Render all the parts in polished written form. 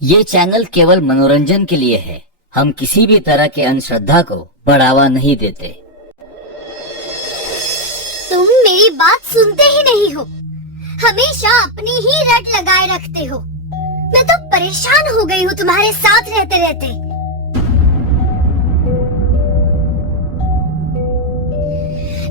ये चैनल केवल मनोरंजन के लिए है। हम किसी भी तरह के अंधश्रद्धा को बढ़ावा नहीं देते। तुम मेरी बात सुनते ही नहीं हो, हमेशा अपनी ही रट लगाए रखते हो। मैं तो परेशान हो गई हूँ तुम्हारे साथ रहते रहते।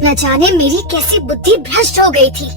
न जाने मेरी कैसी बुद्धि भ्रष्ट हो गई थी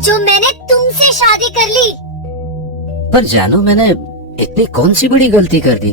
जो मैंने तुमसे शादी कर ली। पर जानो, मैंने इतनी कौन सी बड़ी गलती कर दी?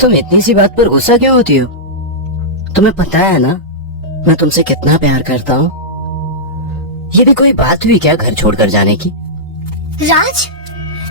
तुम इतनी सी बात पर गुस्सा क्यों होती हो? तुम्हें पता है ना मैं तुमसे कितना प्यार करता हूँ। ये भी कोई बात हुई क्या घर छोड़कर जाने की? राज,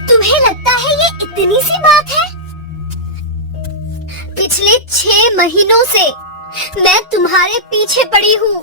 तुम्हें लगता है ये इतनी सी बात है? पिछले 6 महीनों से मैं तुम्हारे पीछे पड़ी हूँ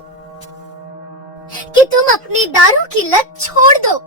कि तुम अपनी दारू की लत छोड़ दो,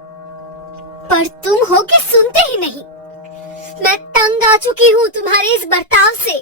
पर तुम हो के सुनते ही नहीं। मैं तंग आ चुकी हूँ तुम्हारे इस बर्ताव से।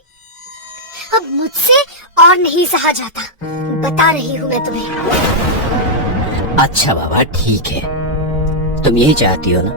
अब मुझसे और नहीं सहा जाता, बता रही हूँ मैं तुम्हें। अच्छा बाबा, ठीक है। तुम यही चाहती हो ना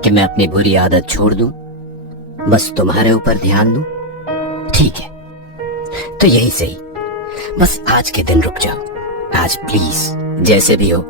कि मैं अपनी बुरी आदत छोड़ दूं, बस तुम्हारे ऊपर ध्यान दूं? ठीक है, तो यही सही। बस आज के दिन रुक जाओ। आज प्लीज, जैसे भी हो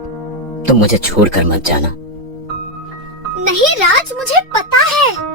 तुम मुझे छोड़कर मत जाना। नहीं राज, मुझे पता है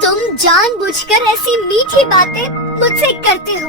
तुम जानबूझकर ऐसी मीठी बातें मुझसे करते हो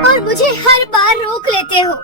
और मुझे हर बार रोक लेते हो।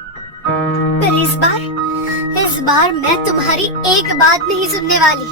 पर इस बार मैं तुम्हारी एक बात नहीं सुनने वाली।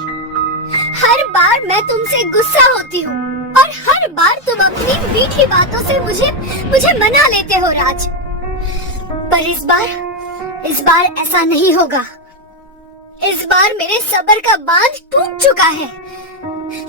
हर बार मैं तुमसे गुस्सा होती हूँ और हर बार तुम अपनी मीठी बातों से मुझे मना लेते हो राज। पर इस बार ऐसा नहीं होगा। इस बार मेरे सब्र का बांध टूट चुका है।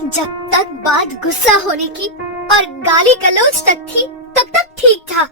जब तक बात गुस्सा होने की और गाली गलौज तक थी, तब तक ठीक था।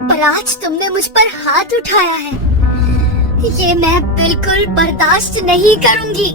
पर आज तुमने मुझ पर हाथ उठाया है, ये मैं बिल्कुल बर्दाश्त नहीं करूंगी।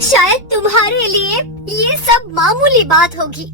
शायद तुम्हारे लिए ये सब मामूली बात होगी,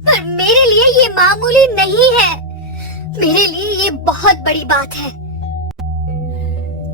पर मेरे लिए ये मामूली नहीं है। मेरे लिए ये बहुत बड़ी बात है।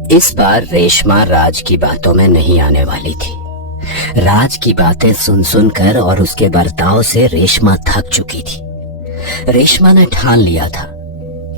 इस बार रेशमा राज की बातों में नहीं आने वाली थी। राज की बातें सुन सुनकर और उसके बर्ताव से रेशमा थक चुकी थी। रेशमा ने ठान लिया था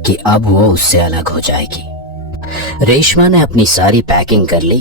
कि अब वो उससे अलग हो जाएगी। रेशमा ने अपनी सारी पैकिंग कर ली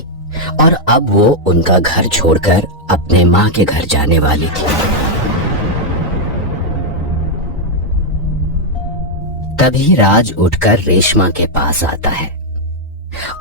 और अब वो उनका घर छोड़कर अपने माँ के घर जाने वाली थी। तभी राज उठकर रेशमा के पास आता है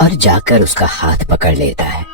और जाकर उसका हाथ पकड़ लेता है।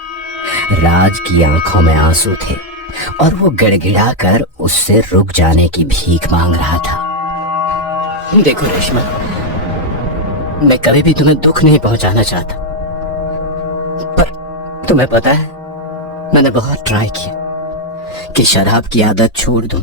राज की आंखों में आंसू थे और वो गिड़गिड़ाकर उससे रुक जाने की भीख मांग रहा था। देखो रेशमा, मैं कभी भी तुम्हें दुख नहीं पहुंचाना चाहता, पर तुम्हें पता है मैंने बहुत ट्राई किया कि शराब की आदत छोड़ दूं,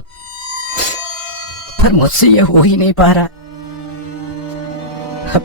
पर मुझसे यह हो ही नहीं पा रहा। अब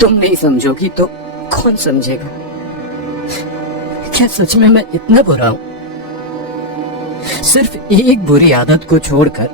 तुम नहीं समझोगी तो कौन समझेगा? क्या सच में मैं इतना बुरा हूं? सिर्फ एक बुरी आदत को छोड़कर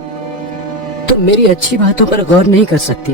तुम मेरी अच्छी बातों पर गौर नहीं कर सकती।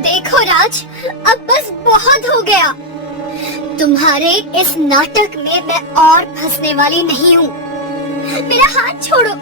देखो राज, अब बस बहुत हो गया। तुम्हारे इस नाटक में मैं और फंसने वाली नहीं हूँ। मेरा हाथ छोड़ो,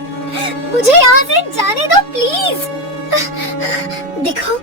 मुझे यहाँ से जाने दो प्लीज। देखो,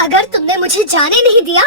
अगर तुमने मुझे जाने नहीं दिया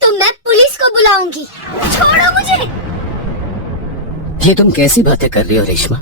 तो मैं पुलिस को बुलाऊंगी। छोड़ो मुझे। ये तुम कैसी बातें कर रही हो रेशमा?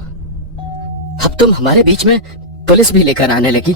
अब तुम हमारे बीच में पुलिस भी लेकर आने लगी।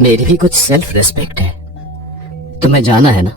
मेरी भी कुछ सेल्फ रिस्पेक्ट है। तुम्हें जाना है ना?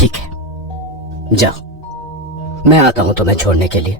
ठीक है, जाओ, मैं आता हूं तुम्हें छोड़ने के लिए।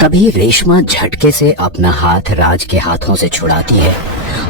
तभी रेशमा झटके से अपना हाथ राज के हाथों से छुड़ाती है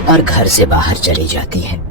और घर से बाहर चली जाती है।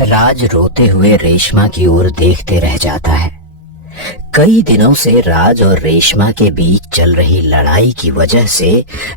राज रोते हुए रेशमा की ओर देखते रह जाता है। कई दिनों से राज और रेशमा के बीच चल रही लड़ाई की वजह से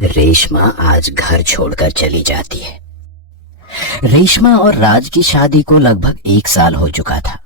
रेशमा आज घर छोड़कर चली जाती है। रेशमा और राज की शादी को लगभग 1 साल हो चुका था।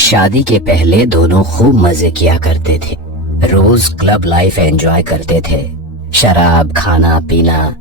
शादी के पहले दोनों खूब मजे किया करते थे। रोज क्लब लाइफ एंजॉय करते थे। शराब, खाना पीना,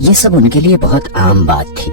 ये सब उनके लिए बहुत आम बात थी।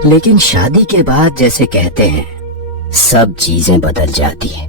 लेकिन शादी के बाद, जैसे कहते हैं, सब चीजें बदल जाती है।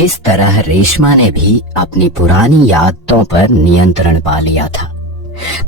इस तरह रेशमा ने भी अपनी पुरानी यादों पर नियंत्रण पा लिया था,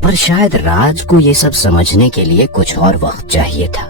पर शायद राज को ये सब समझने के लिए कुछ और वक्त चाहिए था।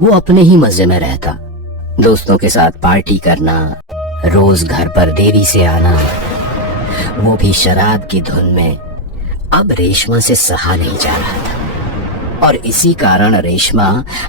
वो अपने ही मजे में रहता, दोस्तों के साथ पार्टी करना, रोज घर पर देरी से आना, वो भी शराब की धुन में। अब रेशमा से सहा नहीं जा रहा था और इसी कारण रेशमा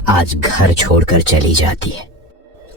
आज घर छोड़कर चली जाती है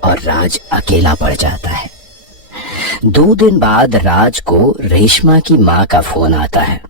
और राज अकेला पड़ जाता है। 2 दिन बाद राज को रेशमा की माँ का फोन आता है।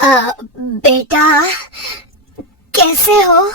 बेटा, कैसे हो?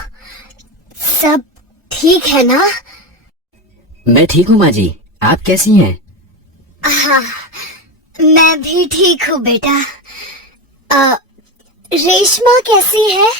सब ठीक है ना? मैं ठीक हूँ माँ जी, आप कैसी हैं? हाँ, मैं भी ठीक हूँ बेटा। रेशमा कैसी है?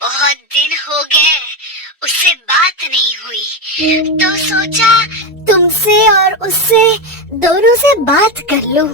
बहुत दिन हो गए उससे बात नहीं हुई, तो सोचा तुमसे और उससे दोनों से बात कर लूं।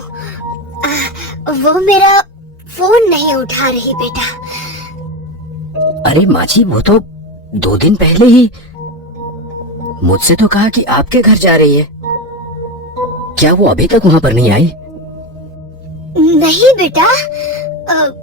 वो मेरा फोन नहीं उठा रही बेटा। अरे माँ जी, वो तो 2 दिन पहले ही मुझसे तो कहा कि आपके घर जा रही है। क्या वो अभी तक वहाँ पर नहीं आई? नहीं बेटा,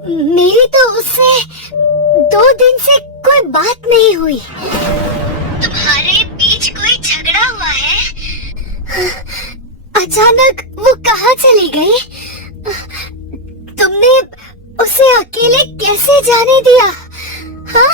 मेरी तो उससे 2 दिन से कोई बात नहीं हुई। तुम्हारे बीच कोई झगड़ा हुआ है? अचानक वो कहाँ चली गई? तुमने उसे अकेले कैसे जाने दिया? हाँ?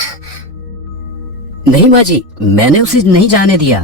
नहीं माँ जी, मैंने उसे नहीं जाने दिया।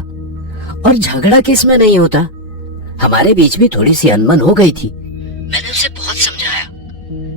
और झगड़ा किस में नहीं होता, हमारे बीच भी थोड़ी सी अनबन हो गई थी। मैंने उसे बहुत समझाया,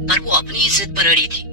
पर वो अपनी ही जिद पर अड़ी थी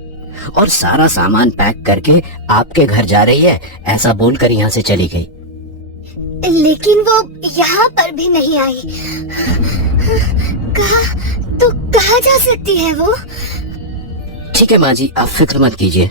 और सारा सामान पैक करके आपके घर जा रही है ऐसा बोलकर यहाँ से चली गई। लेकिन वो यहाँ पर भी नहीं आई। कहाँ जा सकती है वो? ठीक है माँ जी, आप फिक्र मत कीजिए,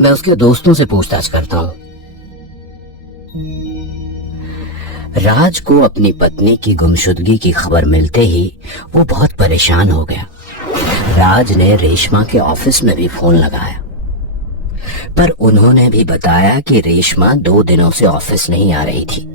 मैं उसके दोस्तों से पूछताछ करता हूँ। राज को अपनी पत्नी की गुमशुदगी की खबर मिलते ही वो बहुत परेशान हो गया। राज ने रेशमा के ऑफिस में भी फोन लगाया, पर उन्होंने भी बताया कि रेशमा 2 दिनों से ऑफिस नहीं आ रही थी।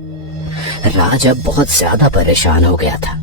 राज अब बहुत ज्यादा परेशान हो गया था।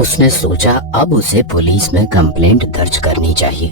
उसने सोचा अब उसे पुलिस में कंप्लेंट दर्ज करनी चाहिए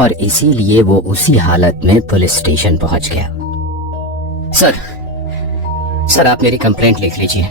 और इसीलिए वो उसी हालत में पुलिस स्टेशन पहुंच गया। सर आप मेरी कंप्लेंट लिख लीजिए।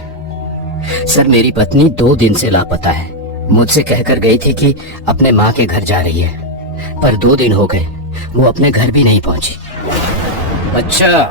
सर, मेरी पत्नी 2 दिन से लापता है। मुझसे कहकर गई थी कि अपने माँ के घर जा रही है, पर 2 दिन हो गए वो अपने घर भी नहीं पहुंची। अच्छा,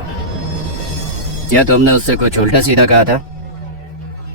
क्या तुमने उससे कुछ उल्टा सीधा कहा था?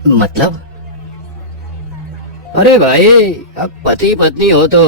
मतलब? अरे भाई, अब पति पत्नी हो तो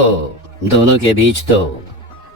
दोनों के बीच तो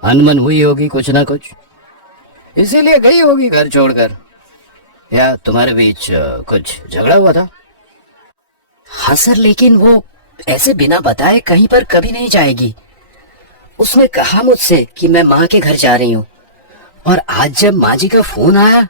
अनबन हुई होगी कुछ ना कुछ, इसीलिए गई होगी घर छोड़कर। या तुम्हारे बीच कुछ झगड़ा हुआ था? हाँ सर, लेकिन वो ऐसे बिना बताए कहीं पर कभी नहीं जाएगी। उसने कहा मुझसे कि मैं माँ के घर जा रही हूँ, और आज जब माँ जी का फोन आया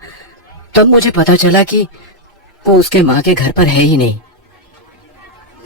तब मुझे पता चला कि वो उसके माँ के घर पर है ही नहीं।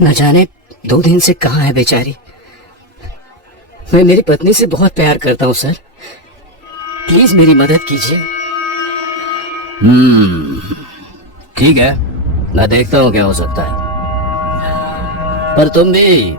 न जाने 2 दिन से कहाँ है बेचारी। मैं मेरी पत्नी से बहुत प्यार करता हूँ सर, प्लीज मेरी मदद कीजिए। ठीक है, मैं देखता हूँ क्या हो सकता है, पर तुम भी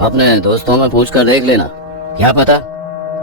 अपने दोस्तों में पूछ कर देख लेना, क्या पता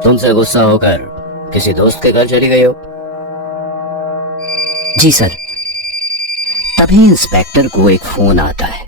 तुमसे गुस्सा होकर किसी दोस्त के घर चली गई हो। जी सर। तभी इंस्पेक्टर को एक फोन आता है।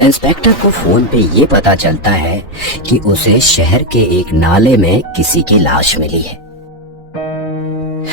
इंस्पेक्टर को फोन पे ये पता चलता है कि उसे शहर के एक नाले में किसी की लाश मिली है।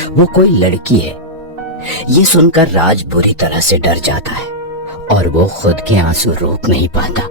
वो कोई लड़की है। ये सुनकर राज बुरी तरह से डर जाता है और वो खुद के आंसू रोक नहीं पाता।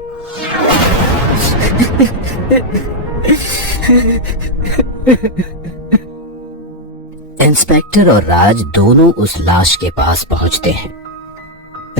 इंस्पेक्टर और राज दोनों उस लाश के पास पहुंचते हैं।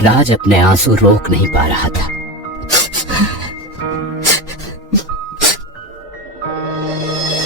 राज अपने आंसू रोक नहीं पा रहा था।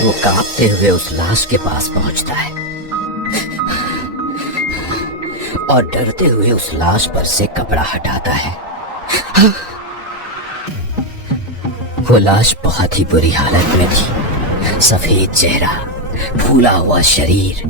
वो कांपते हुए उस लाश के पास पहुंचता है और डरते हुए उस लाश पर से कपड़ा हटाता है। वो लाश बहुत ही बुरी हालत में थी। सफेद चेहरा, फूला हुआ शरीर।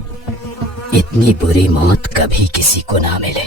इतनी बुरी मौत कभी किसी को ना मिले।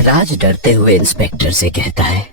राज डरते हुए इंस्पेक्टर से कहता है,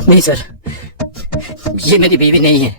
नहीं सर, ये मेरी बीवी नहीं है।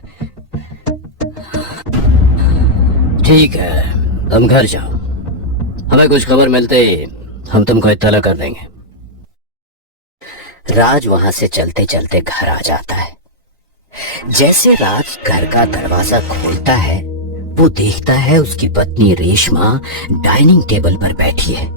ठीक है, तुम घर जाओ, हमें कुछ खबर मिलते ही हम तुमको इत्तला कर देंगे। राज वहां से चलते चलते घर आ जाता है। जैसे राज घर का दरवाजा खोलता है, वो देखता है उसकी पत्नी रेशमा डाइनिंग टेबल पर बैठी है।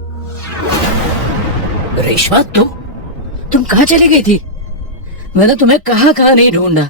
रेशमा, तुम कहाँ चली गई थी? मैंने तुम्हें कहाँ कहाँ नहीं ढूंढा।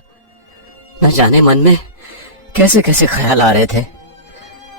न जाने मन में कैसे कैसे ख्याल आ रहे थे।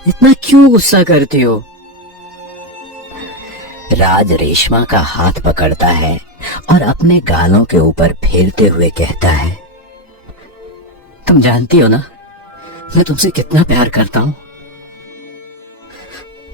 इतना क्यों गुस्सा करती हो? राज रेशमा का हाथ पकड़ता है और अपने गालों के ऊपर फेरते हुए कहता है, तुम जानती हो ना मैं तुमसे कितना प्यार करता हूं।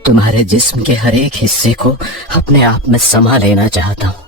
तुम्हारे जिस्म के हर एक हिस्से को अपने आप में समा लेना चाहता हूं।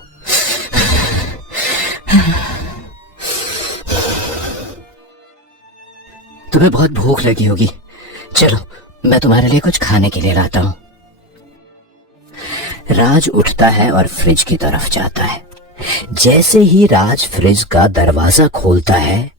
तुम्हें बहुत भूख लगी होगी, चलो मैं तुम्हारे लिए कुछ खाने के लिए लाता हूं। राज उठता है और फ्रिज की तरफ जाता है। जैसे ही राज फ्रिज का दरवाजा खोलता है,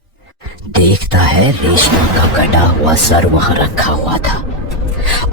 देखता है रेशमा का कटा हुआ सर वहां रखा हुआ था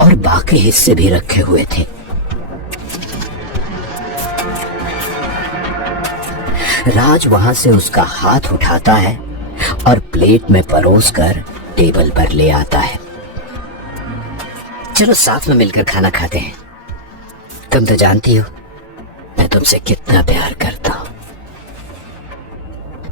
और बाकी हिस्से भी रखे हुए थे। राज वहां से उसका हाथ उठाता है और प्लेट में परोसकर टेबल पर ले आता है। चलो साथ में मिलकर खाना खाते हैं। तुम तो जानती हो मैं तुमसे कितना प्यार करता हूं।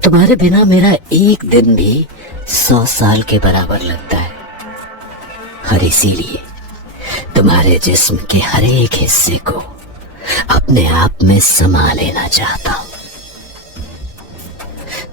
तुम्हारे बिना मेरा एक दिन भी 100 साल के बराबर लगता है और इसीलिए तुम्हारे जिस्म के हर एक हिस्से को अपने आप में समा लेना चाहता हूं।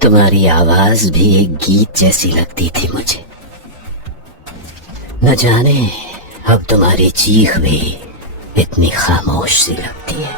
तुम्हारी आवाज भी एक गीत जैसी लगती थी मुझे। न जाने अब तुम्हारी चीख भी इतनी खामोश सी लगती है।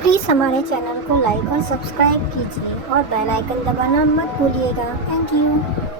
प्लीज़ हमारे चैनल को लाइक और सब्सक्राइब कीजिए और बेल आइकन दबाना मत भूलिएगा। Thank you.